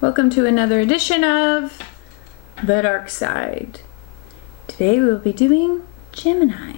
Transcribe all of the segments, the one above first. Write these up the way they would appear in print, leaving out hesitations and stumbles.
Welcome to another edition of The Dark Side. Today we'll be doing Gemini,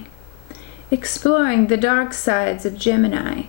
exploring the dark sides of Gemini.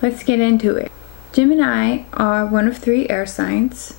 Let's get into it. Gemini are one of 3 air signs,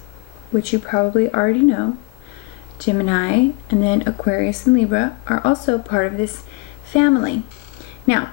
which you probably already know. Gemini and then Aquarius and Libra are also part of this family. Now,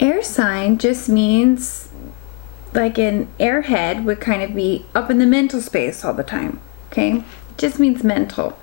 air sign just means like an airhead would kind of be up in the mental space all the time, okay? It just means mental.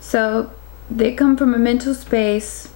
So they come from a mental space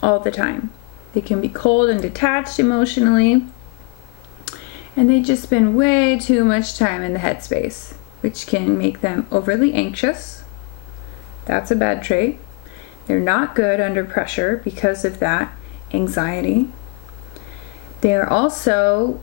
all the time. They can be cold and detached emotionally, and they just spend way too much time in the headspace, which can make them overly anxious. That's a bad trait. They're not good under pressure because of that anxiety. They're also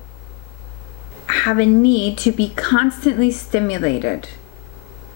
have a need to be constantly stimulated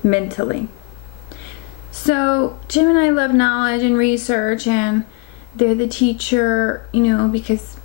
mentally. So Gemini love knowledge and research, and they're the teacher, because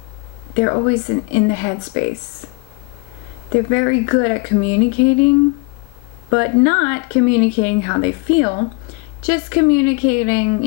they're always in the headspace. They're very good at communicating, but not communicating how they feel, just communicating,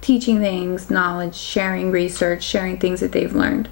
teaching things, knowledge, sharing research, sharing things that they've learned.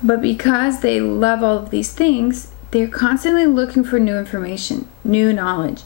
But because they love all of these things, they're constantly looking for new information, new knowledge,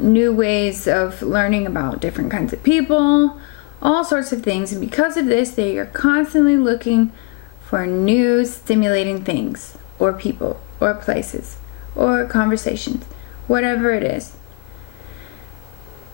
new ways of learning about different kinds of people, all sorts of things. And because of this, they are constantly looking for new stimulating things, or people, or places, or conversations, whatever it is.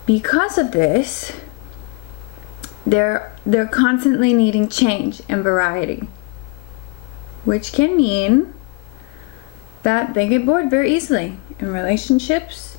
Because of this, they're constantly needing change and variety, which can mean that they get bored very easily in relationships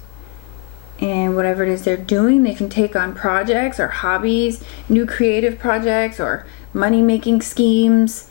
and whatever it is they're doing. They can take on projects or hobbies, new creative projects or money-making schemes.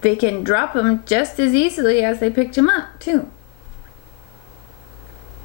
They can drop them just as easily as they picked them up, too.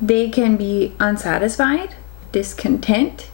They can be unsatisfied, discontent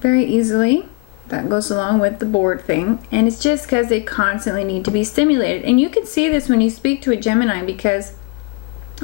very easily. That goes along with the bored thing. And it's just because they constantly need to be stimulated. And you can see this when you speak to a Gemini, because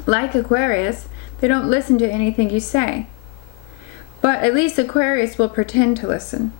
like Aquarius, they don't listen to anything you say. But at least Aquarius will pretend to listen.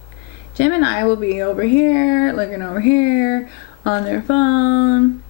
Gemini will be over here, looking over here, on their phone.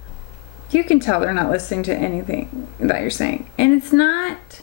You can tell they're not listening to anything that you're saying. And it's not,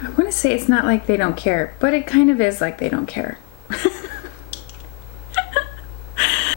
I want to say it's not like they don't care, but it kind of is like they don't care.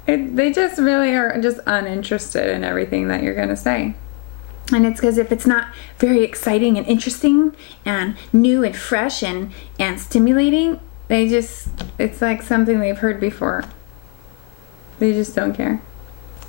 They just really are just uninterested in everything that you're going to say. And it's because if it's not very exciting and interesting and new and fresh and stimulating, it's like something they've heard before. They just don't care.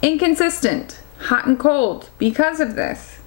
Inconsistent, hot and cold because of this.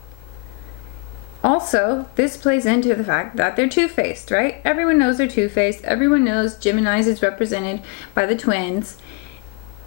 Also, this plays into the fact that they're two-faced, right? Everyone knows they're two-faced. Everyone knows Geminis is represented by the twins.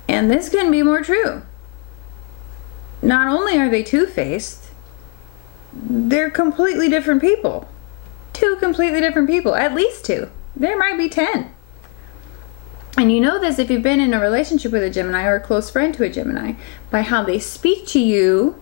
And this couldn't be more true. Not only are they two-faced, they're completely different people. 2 completely different people. At least 2. There might be 10. And you know this if you've been in a relationship with a Gemini or a close friend to a Gemini, by how they speak to you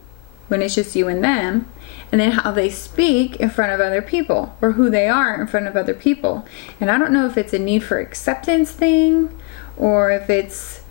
when it's just you and them, and then how they speak in front of other people, or who they are in front of other people. And I don't know if it's a need for acceptance thing, or if it's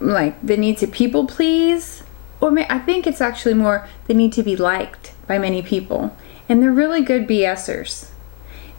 like the need to people please, or I think it's actually more the need to be liked by many people. And they're really good BSers.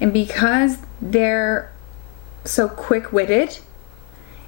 And because they're so quick-witted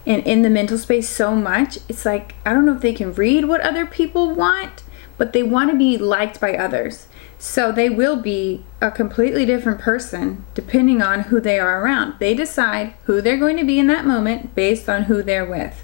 and in the mental space so much, it's like, I don't know if they can read what other people want, but they want to be liked by others. So they will be a completely different person depending on who they are around. They decide who they're going to be in that moment based on who they're with.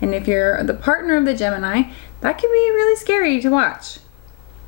And if you're the partner of the Gemini, that can be really scary to watch.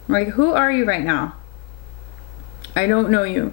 Like, who are you right now? I don't know you.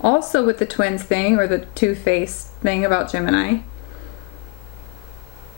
Also with the twins thing, or the two-faced thing about Gemini,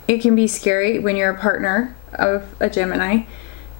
it can be scary when you're a partner of a Gemini,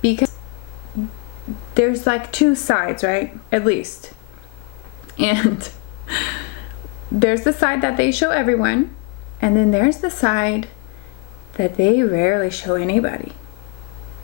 because there's like 2 sides, right? At least. And there's the side that they show everyone, and then there's the side that they rarely show anybody.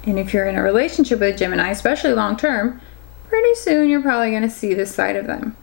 And if you're in a relationship with a Gemini, especially long term, pretty soon you're probably going to see this side of them.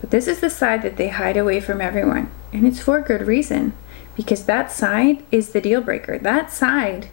But this is the side that they hide away from everyone. And it's for good reason. Because that side is the deal breaker. That side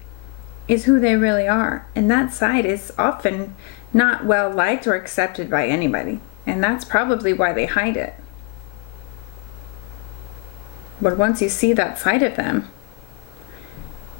is who they really are. And that side is often not well liked or accepted by anybody. And that's probably why they hide it. But once you see that side of them,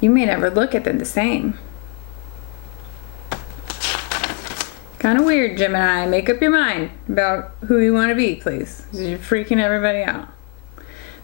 you may never look at them the same. Kind of weird, Gemini. Make up your mind about who you want to be, please. You're freaking everybody out.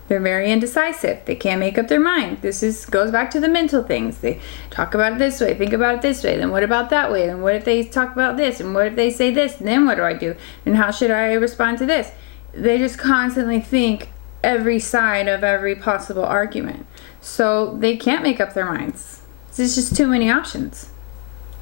They're very indecisive. They can't make up their mind. This goes back to the mental things. They talk about it this way, think about it this way, then what about that way? Then what if they talk about this? And what if they say this? And then what do I do? And how should I respond to this? They just constantly think every side of every possible argument. So they can't make up their minds. There's just too many options.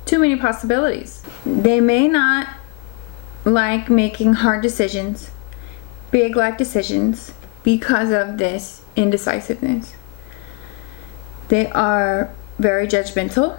Too many possibilities. They may not like making hard decisions, big life decisions, because of this indecisiveness. They are very judgmental,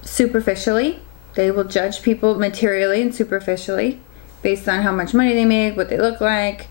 superficially. They will judge people materially and superficially based on how much money they make, what they look like,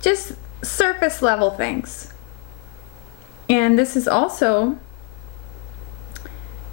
just surface level things. And this is also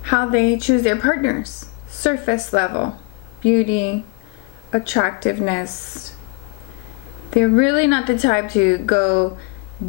how they choose their partners. Surface level, beauty, attractiveness. They're really not the type to go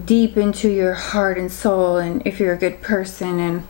deep into your heart and soul, and if you're a good person and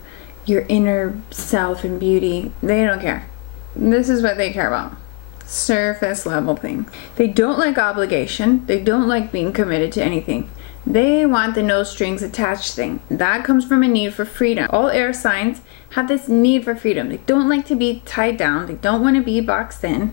your inner self and beauty. They don't care. This is what they care about. Surface level things. They don't like obligation. They don't like being committed to anything. They want the no strings attached thing. That comes from a need for freedom. All air signs have this need for freedom. They don't like to be tied down. They don't want to be boxed in.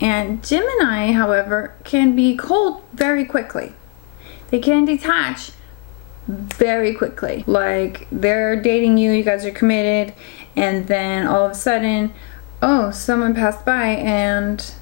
And Gemini, however, can be cold very quickly. They can detach very quickly. Like, they're dating you, you guys are committed, and then all of a sudden, oh, someone passed by and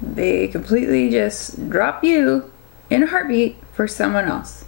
they completely just drop you in a heartbeat for someone else.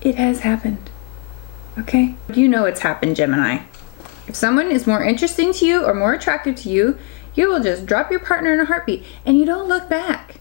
It has happened. Okay? You know it's happened, Gemini. If someone is more interesting to you or more attractive to you, you will just drop your partner in a heartbeat and you don't look back.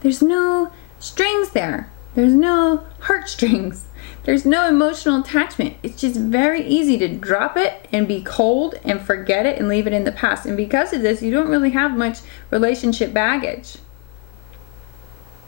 There's no strings there. There's no heartstrings. There's no emotional attachment. It's just very easy to drop it and be cold and forget it and leave it in the past. And because of this, you don't really have much relationship baggage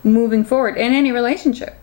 moving forward in any relationship.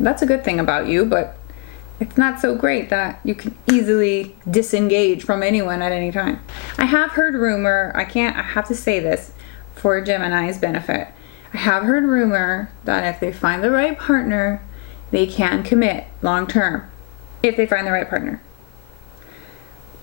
That's a good thing about you, but it's not so great that you can easily disengage from anyone at any time. I have heard rumor, I have to say this for Gemini's benefit. I have heard rumor that if they find the right partner, they can commit long term. If they find the right partner.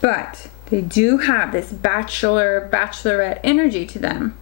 But they do have this bachelorette energy to them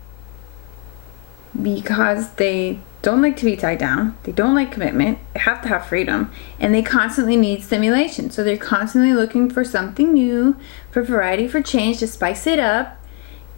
because they don't like to be tied down. They don't like commitment. They have to have freedom. And they constantly need stimulation. So they're constantly looking for something new, for variety, for change, to spice it up,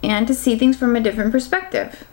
and to see things from a different perspective.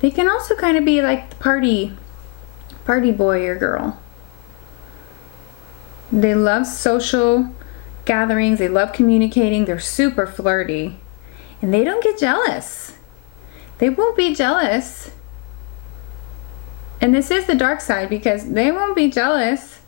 They can also kind of be like the party boy or girl. They love social gatherings. They love communicating. They're super flirty. And they don't get jealous. They won't be jealous. And this is the dark side, because they won't be jealous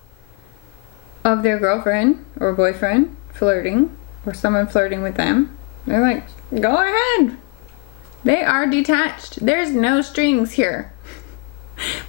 of their girlfriend or boyfriend flirting, or someone flirting with them. They're like, go ahead. They are detached. There's no strings here.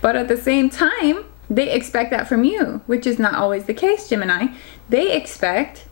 But at the same time, they expect that from you, which is not always the case, Gemini. They expect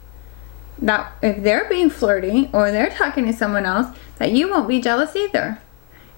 that if they're being flirty or they're talking to someone else, that you won't be jealous either.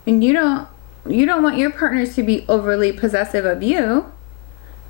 And you don't want your partners to be overly possessive of you,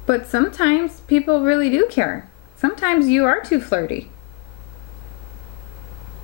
but sometimes people really do care. Sometimes you are too flirty.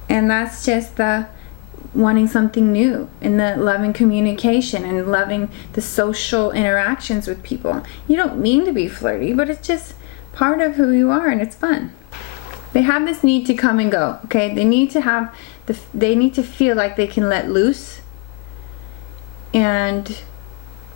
And that's just the wanting something new, and the loving communication and loving the social interactions with people. You don't mean to be flirty, but it's just part of who you are, and it's fun. They have this need to come and go, okay? They need to feel like they can let loose and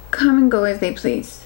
come and go as they please.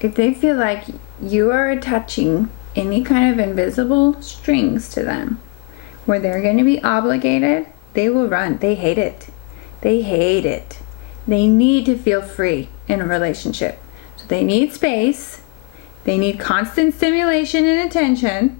If they feel like you are attaching any kind of invisible strings to them, where they're going to be obligated, they will run. They hate it. They hate it. They need to feel free in a relationship. So they need space. They need constant stimulation and attention,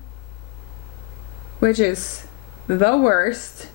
which is the worst.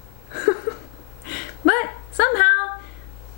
But somehow,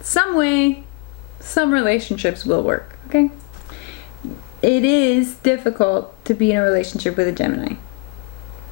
some way, some relationships will work, okay? It is difficult to be in a relationship with a Gemini.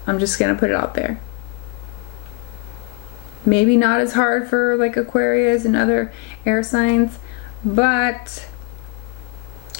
I'm just gonna put it out there. Maybe not as hard for like Aquarius and other air signs, but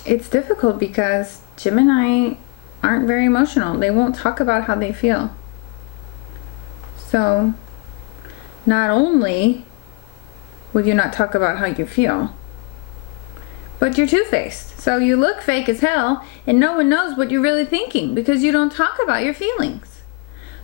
it's difficult because Gemini aren't very emotional. They won't talk about how they feel. So not only will you not talk about how you feel, but you're two-faced. So you look fake as hell and no one knows what you're really thinking because you don't talk about your feelings.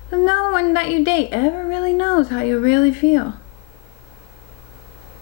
So no one that you date ever really knows how you really feel.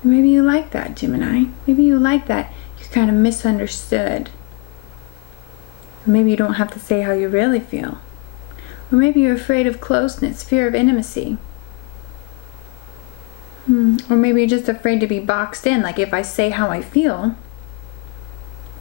Maybe you like that, Gemini. Maybe you like that you're kind of misunderstood. Or maybe you don't have to say how you really feel. Or maybe you're afraid of closeness, fear of intimacy. Or maybe you're just afraid to be boxed in. Like if I say how I feel,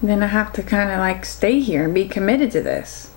then I have to kind of like stay here and be committed to this.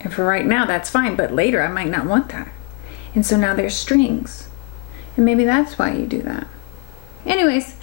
And for right now, that's fine. But later, I might not want that. And so now there's strings. And maybe that's why you do that. Anyways,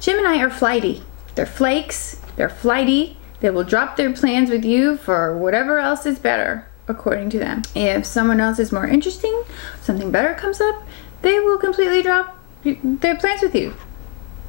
Gemini are flighty. They're flakes. They're flighty. They will drop their plans with you for whatever else is better, according to them. If someone else is more interesting, something better comes up, they will completely drop their plans with you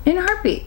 in a heartbeat.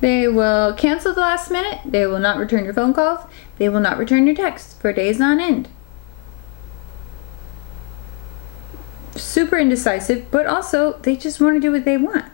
They will cancel the last minute. They will not return your phone calls. They will not return your texts for days on end. Super indecisive, but also they just want to do what they want.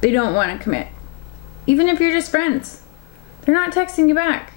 They don't want to commit. Even if you're just friends, they're not texting you back.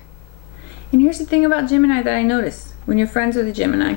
And here's the thing about Gemini that I notice when you're friends with a Gemini.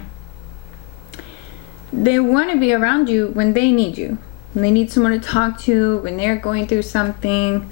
They want to be around you when they need you. When they need someone to talk to, when they're going through something,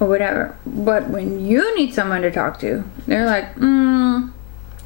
or whatever. But when you need someone to talk to, they're like,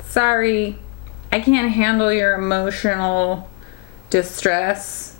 sorry, I can't handle your emotional distress.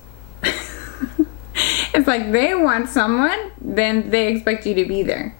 It's like they want someone, then they expect you to be there.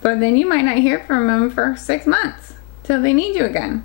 But then you might not hear from them for 6 months till they need you again.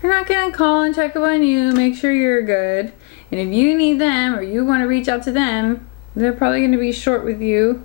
They're not gonna call and check up on you, make sure you're good. And if you need them or you want to reach out to them, they're probably gonna be short with you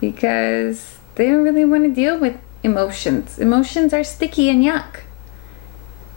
because they don't really want to deal with emotions. Emotions are sticky and yuck.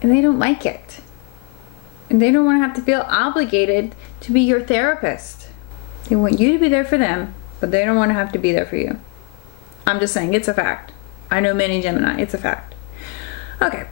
And they don't like it. And they don't want to have to feel obligated to be your therapist. They want you to be there for them, but they don't want to have to be there for you. I'm just saying, it's a fact. I know many Gemini, it's a fact. Okay.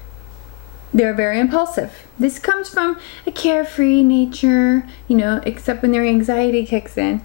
They're very impulsive. This comes from a carefree nature, except when their anxiety kicks in.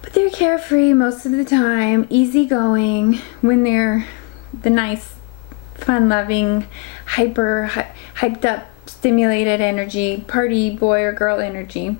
But they're carefree most of the time, easygoing when they're the nice, fun-loving, hyped up, stimulated energy, party boy or girl energy.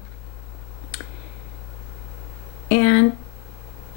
And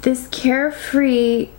this carefree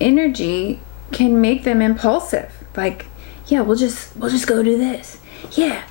energy can make them impulsive. Like, yeah, we'll just go do this. Yeah.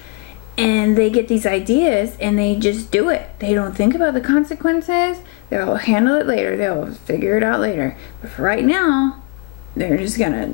And they get these ideas and they just do it. They don't think about the consequences. They'll handle it later. They'll figure it out later. But for right now, they're just gonna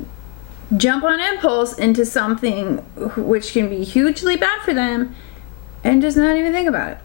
jump on impulse into something which can be hugely bad for them and just not even think about it.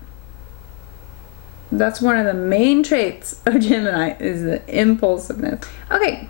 That's one of the main traits of Gemini, is the impulsiveness. Okay,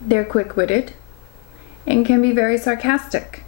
they're quick-witted and can be very sarcastic.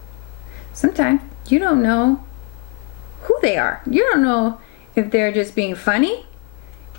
Sometimes you don't know who they are. You don't know if they're just being funny,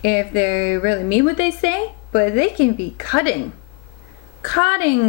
if they really mean what they say, but they can be cutting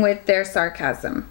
with their sarcasm.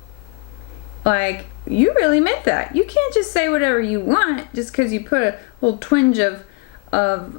Like, you really meant that. You can't just say whatever you want just because you put a little twinge of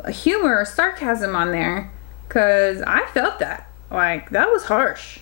humor or sarcasm on there, because I felt that. Like, that was harsh.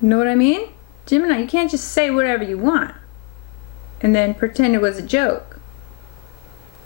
You know what I mean? Gemini, you can't just say whatever you want and then pretend it was a joke.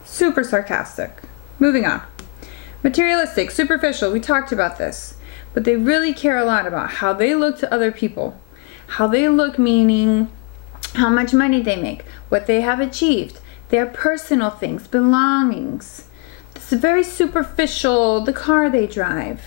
Super sarcastic. Moving on. Materialistic, superficial, we talked about this. But they really care a lot about how they look to other people. How they look, meaning how much money they make, what they have achieved, their personal things, belongings. It's very superficial, the car they drive,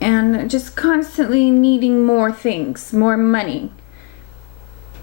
and just constantly needing more things, more money,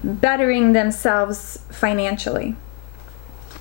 bettering themselves financially.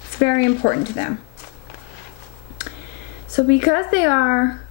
It's very important to them. So because they are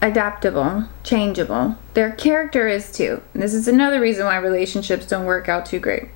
adaptable, changeable, their character is too. And this is another reason why relationships don't work out too great.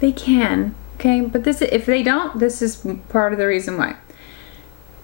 They can, okay? But if they don't, this is part of the reason why.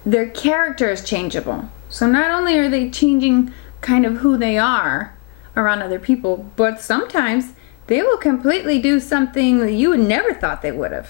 Their character is changeable. So not only are they changing kind of who they are around other people, but sometimes they will completely do something that you would never thought they would have.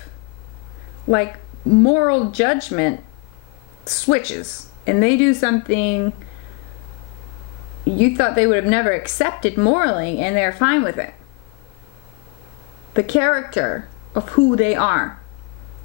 Like moral judgment switches, and they do something you thought they would have never accepted morally, and they're fine with it. The character of who they are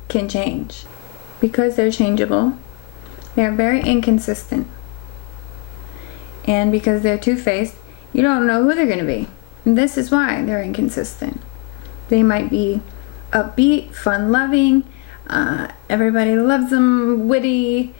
can change. Because they're changeable, they're very inconsistent. And because they're two-faced, you don't know who they're going to be. And this is why they're inconsistent. They might be upbeat, fun-loving, everybody loves them, witty,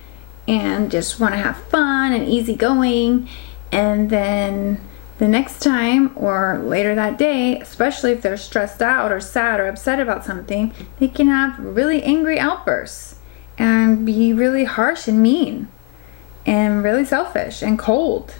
and just want to have fun and easygoing. And then the next time or later that day, especially if they're stressed out or sad or upset about something, they can have really angry outbursts and be really harsh and mean and really selfish and cold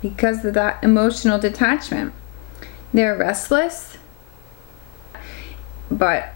because of that emotional detachment. They're restless. But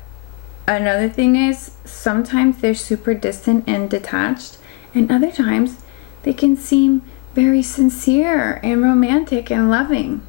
another thing is, sometimes they're super distant and detached, and other times they can seem very sincere and romantic and loving.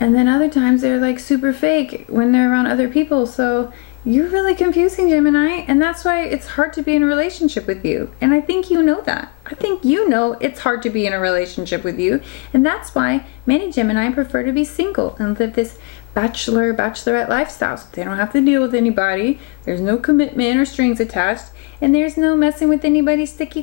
And then other times they're like super fake when they're around other people. So you're really confusing, Gemini, and that's why it's hard to be in a relationship with you. And I think you know that. I think you know it's hard to be in a relationship with you, and that's why many Gemini prefer to be single and live this bachelorette lifestyle. So they don't have to deal with anybody. There's no commitment or strings attached, and there's no messing with anybody's sticky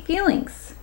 feelings.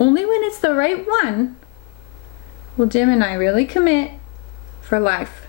Only when it's the right one will Gemini really commit for life.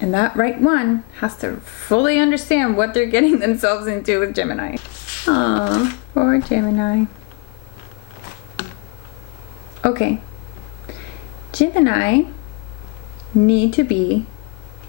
And that right one has to fully understand what they're getting themselves into with Gemini. Aw, poor Gemini. Okay. Gemini need to be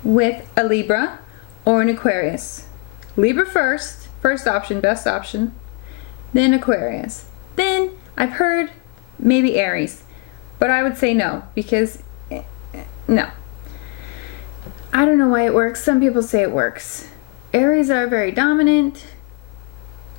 with a Libra or an Aquarius. Libra first option, best option. Then Aquarius. Then I've heard maybe Aries, but I would say no, because no. I don't know why it works. Some people say it works. Aries are very dominant,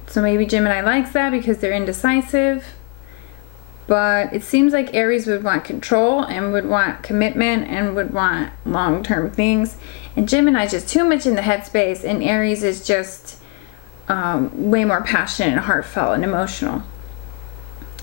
so maybe Gemini likes that because they're indecisive. But it seems like Aries would want control and would want commitment and would want long-term things. And Gemini is just too much in the headspace, and Aries is just way more passionate and heartfelt and emotional.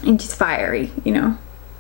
And just fiery, you know.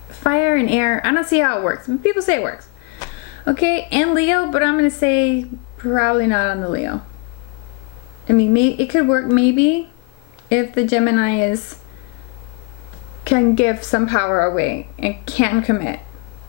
Fire and air. I don't see how it works. People say it works. Okay, and Leo, but I'm going to say probably not on the Leo. I mean, it could work maybe if the Gemini can give some power away and can commit.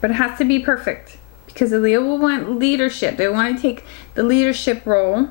But it has to be perfect, because the Leo will want leadership. They want to take the leadership role,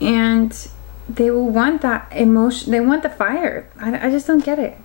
and they will want that emotion. They want the fire. I just don't get it.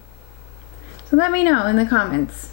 So let me know in the comments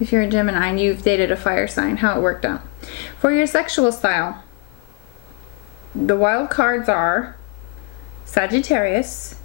if you're a Gemini and you've dated a fire sign, how it worked out. For your sexual style, the wild cards are Sagittarius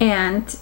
and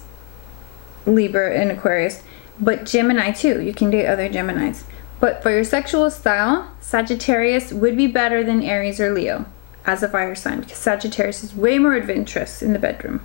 Libra and Aquarius, but Gemini too. You can date other Geminis. But for your sexual style, Sagittarius would be better than Aries or Leo as a fire sign, because Sagittarius is way more adventurous in the bedroom.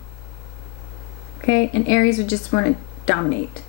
Okay, and Aries would just want to dominate.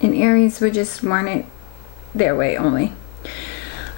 And Aries would just want it their way only.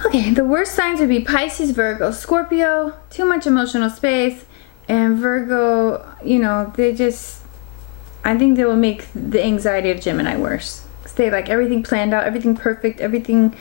Okay, the worst signs would be Pisces, Virgo, Scorpio, too much emotional space, and Virgo, you know, I think they will make the anxiety of Gemini worse. 'Cause they like everything planned out, everything perfect, everything,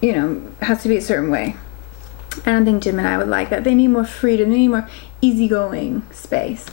you know, has to be a certain way. I don't think Gemini would like that. They need more freedom. They need more easygoing space.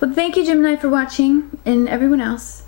Well, thank you, Gemini, for watching, and everyone else.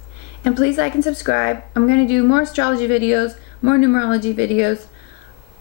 And please like and subscribe. I'm going to do more astrology videos, more numerology videos,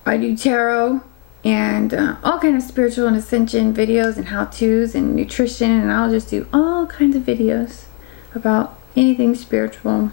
I do tarot and all kind of spiritual and ascension videos and how-tos and nutrition, and I'll just do all kinds of videos about anything spiritual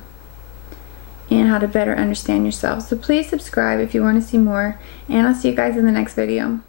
and how to better understand yourself. So please subscribe if you want to see more, and I'll see you guys in the next video.